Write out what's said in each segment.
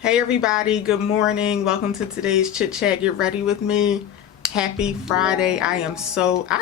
Hey everybody, good morning. Welcome to today's Chit Chat Get Ready with me. Happy Friday. I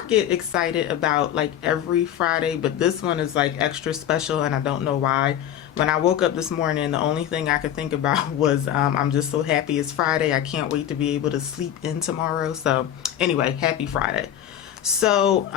get excited about like every Friday, but this one is like extra special and I don't know why. When I woke up this morning, the only thing I could think about was I'm just so happy it's Friday. I can't wait to be able to sleep in tomorrow. So anyway, happy Friday. So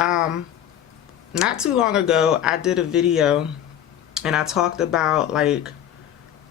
not too long ago, I did a video and I talked about like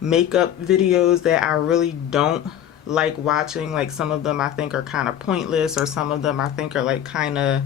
makeup videos that I really don't like watching. Like some of them I think are kind of pointless, or some of them I think are like kind of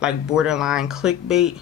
like borderline clickbait.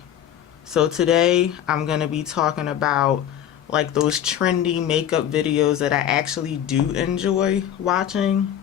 So today I'm going to be talking about like those trendy makeup videos that I actually do enjoy watching,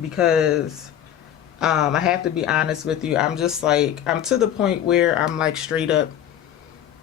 because I have to be honest with you, I'm to the point where I'm like straight up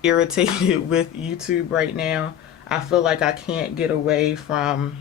irritated with YouTube right now. I feel like I can't get away from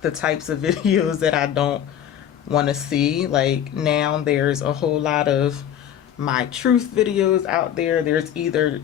the types of videos that I don't want to see. Like now there's a whole lot of my truth videos out there. There's either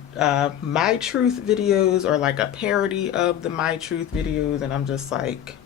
my truth videos or like a parody of the my truth videos, and I'm just like,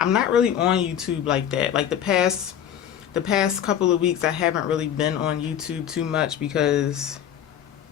I'm not really on YouTube like that. Like the past couple of weeks I haven't really been on YouTube too much because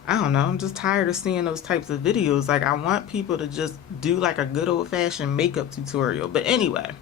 I don't know, I'm just tired of seeing those types of videos. Like I want people to just do like a good old-fashioned makeup tutorial. But anyway,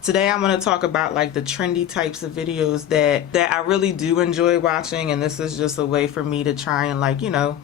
today I'm going to talk about like the trendy types of videos that I really do enjoy watching, and this is just a way for me to try and like, you know,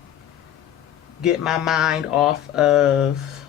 get my mind off of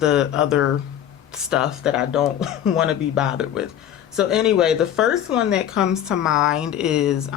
the other stuff that I don't want to be bothered with. So anyway, the first one that comes to mind is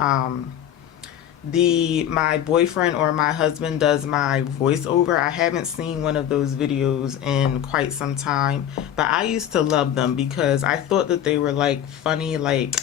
my boyfriend or my husband does my voiceover. I haven't seen one of those videos in quite some time, but I used to love them because I thought that they were like funny, like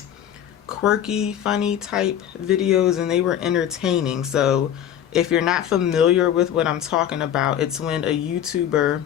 quirky, funny type videos, and they were entertaining. So if you're not familiar with what I'm talking about, it's when a YouTuber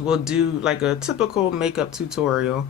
will do like a typical makeup tutorial,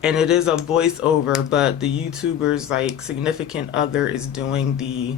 and it is a voiceover, but the YouTuber's like significant other is doing the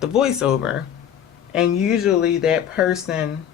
voiceover, and usually that person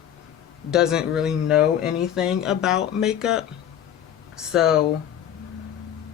doesn't really know anything about makeup. So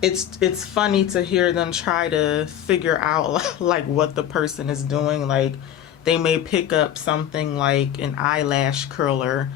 it's funny to hear them try to figure out like what the person is doing. Like they may pick up something like an eyelash curler,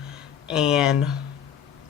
and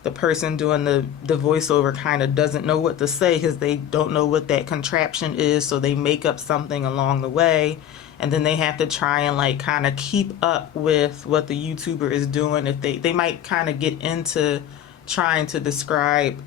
the person doing the voiceover kind of doesn't know what to say because they don't know what that contraption is, so they make up something along the way, and then they have to try and like kind of keep up with what the YouTuber is doing. If they might kind of get into trying to describe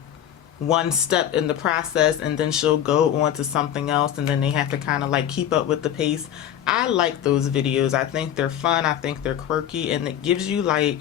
one step in the process, and then she'll go on to something else, and then they have to kind of like keep up with the pace. I like those videos. I think they're fun, I think they're quirky, and it gives you like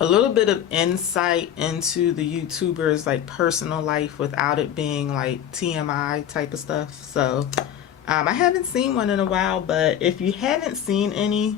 a little bit of insight into the YouTuber's like personal life without it being like TMI type of stuff. So I haven't seen one in a while, but if you haven't seen any,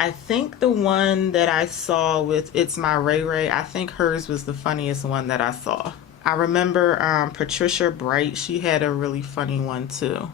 I think the one that I saw with It's My Ray Ray, I think hers was the funniest one that I saw. I remember Patricia Bright, she had a really funny one too.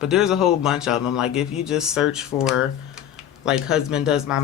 But there's a whole bunch of them. Like if you just search for like husband does my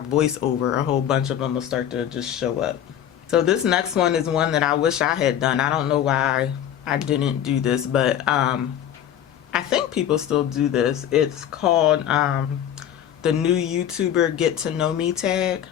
voiceover, a whole bunch of them will start to just show up. So this next one is one that I wish I had done. I don't know why I didn't do this, but I think people still do this. It's called the new YouTuber Get to Know Me tag,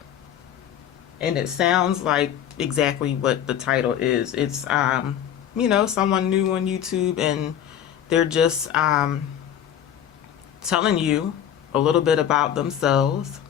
and it sounds like exactly what the title is. It's you know, someone new on YouTube, and they're just telling you a little bit about themselves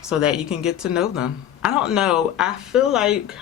so that you can get to know them. I don't know. I feel like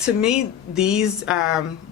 to me, these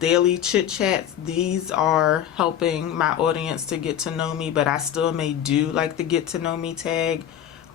daily chit chats, these are helping my audience to get to know me, but I still may do like the get to know me tag.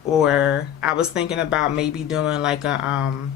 Or I was thinking about maybe doing like a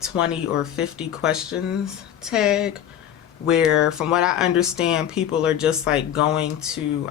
20 or 50 questions tag, where from what I understand, people are just like going to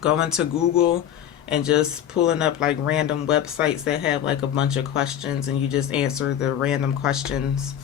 Google and just pulling up like random websites that have like a bunch of questions, and you just answer the random questions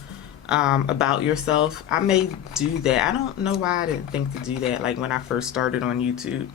about yourself. I may do that. I don't know why I didn't think to do that like when I first started on YouTube.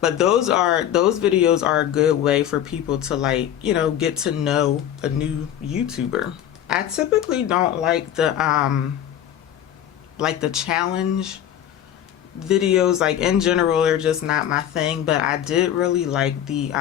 But those videos are a good way for people to, like, you know, get to know a new YouTuber. I typically don't like the challenge videos. Like, in general, they're just not my thing, but I did really like the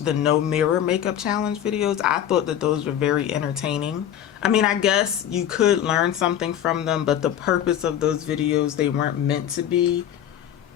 no mirror makeup challenge videos. I thought that those were very entertaining. I mean, I guess you could learn something from them, but the purpose of those videos, they weren't meant to be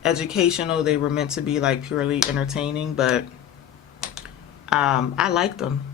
educational. They were meant to be like purely entertaining, but I liked them.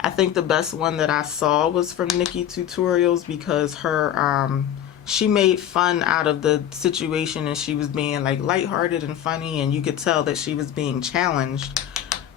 I think the best one that I saw was from Nikki Tutorials, because her she made fun out of the situation, and she was being like lighthearted and funny, and you could tell that she was being challenged.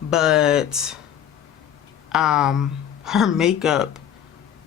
But her makeup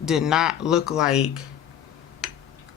did not look like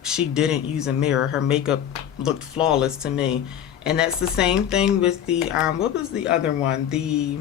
she didn't use a mirror. Her makeup looked flawless to me. And that's the same thing with the what was the other one? The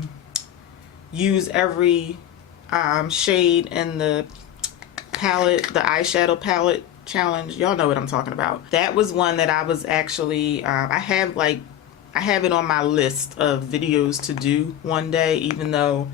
use every shade in the palette, the eyeshadow palette challenge. Y'all know what I'm talking about. That was one that I was actually I have it on my list of videos to do one day, even though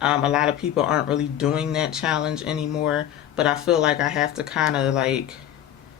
a lot of people aren't really doing that challenge anymore. But I feel like I have to kind of like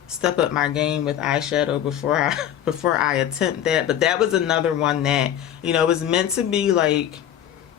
step up my game with eyeshadow before I attempt that. But that was another one that, you know, was meant to be like,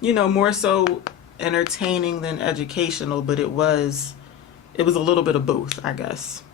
you know, more so entertaining than educational, but it was a little bit of both, I guess.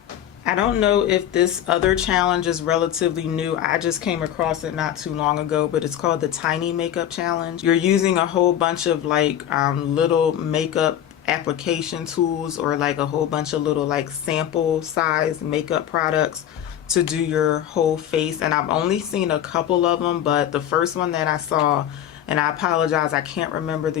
I don't know if this other challenge is relatively new. I just came across it not too long ago, but it's called the Tiny Makeup Challenge. You're using a whole bunch of like little makeup application tools, or like a whole bunch of little like sample size makeup products to do your whole face. And I've only seen a couple of them, but the first one that I saw, and I apologize, I can't remember the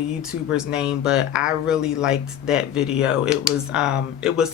YouTuber's name, but I really liked that video. It was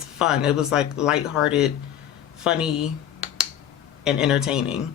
fun. It was like lighthearted, funny, and entertaining.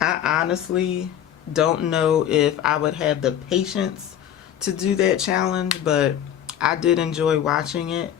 I honestly don't know if I would have the patience to do that challenge, but I did enjoy watching it.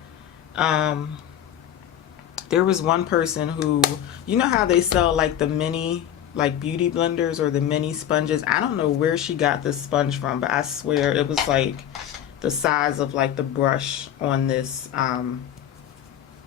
There was one person who, you know how they sell like the mini like beauty blenders or the mini sponges? I don't know where she got this sponge from, but I swear it was like the size of like the brush on this,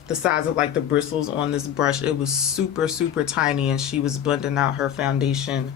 the size of like the bristles on this brush. It was super, super tiny, and she was blending out her foundation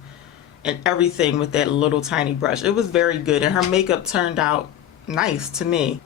and everything with that little tiny brush. It was very good, and her makeup turned out nice to me.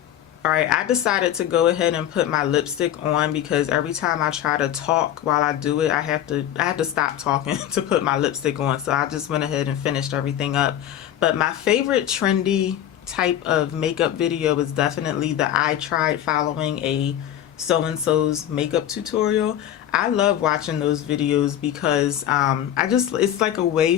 Alright, I decided to go ahead and put my lipstick on, because every time I try to talk while I do it, I have to stop talking to put my lipstick on. So I just went ahead and finished everything up. But my favorite trendy type of makeup video is definitely the I tried following a so-and-so's makeup tutorial. I love watching those videos because it's like a way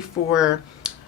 for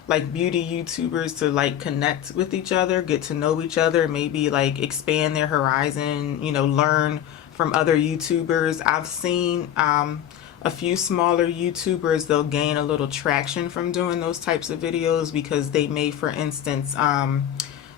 like beauty YouTubers to like connect with each other, get to know each other, maybe like expand their horizon, you know, learn from other YouTubers. I've seen a few smaller YouTubers, they'll gain a little traction from doing those types of videos, because they may, for instance,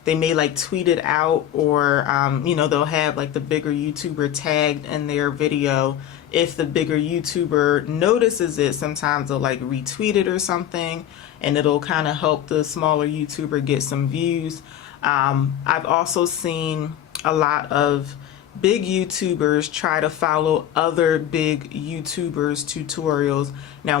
they may like tweet it out, or you know, they'll have like the bigger YouTuber tagged in their video. If the bigger YouTuber notices it, sometimes they'll like retweet it or something, and it'll kind of help the smaller YouTuber get some views. I've also seen a lot of big YouTubers try to follow other big YouTubers' tutorials. Now,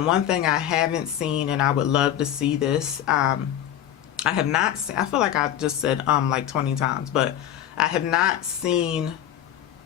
one thing I haven't seen, and I would love to see this, I have not seen, I feel like I just said like 20 times, but I have not seen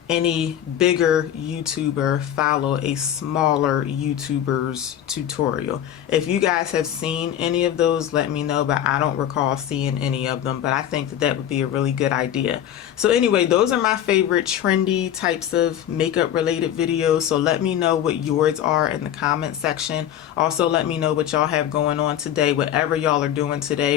any bigger YouTuber follow a smaller YouTuber's tutorial. If you guys have seen any of those, let me know, but I don't recall seeing any of them. But I think that that would be a really good idea. So anyway, those are my favorite trendy types of makeup related videos. So let me know what yours are in the comment section. Also, let me know what y'all have going on today, whatever y'all are doing today,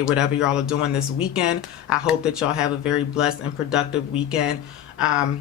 whatever y'all are doing this weekend. I hope that y'all have a very blessed and productive weekend. I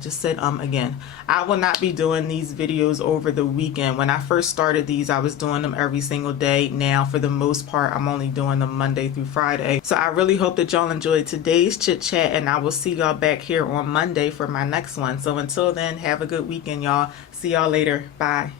just said again. I will not be doing these videos over the weekend. When I first started these, I was doing them every single day. Now, for the most part, I'm only doing them Monday through Friday. So I really hope that y'all enjoyed today's chit chat, and I will see y'all back here on Monday for my next one. So until then, have a good weekend, y'all. See y'all later. Bye.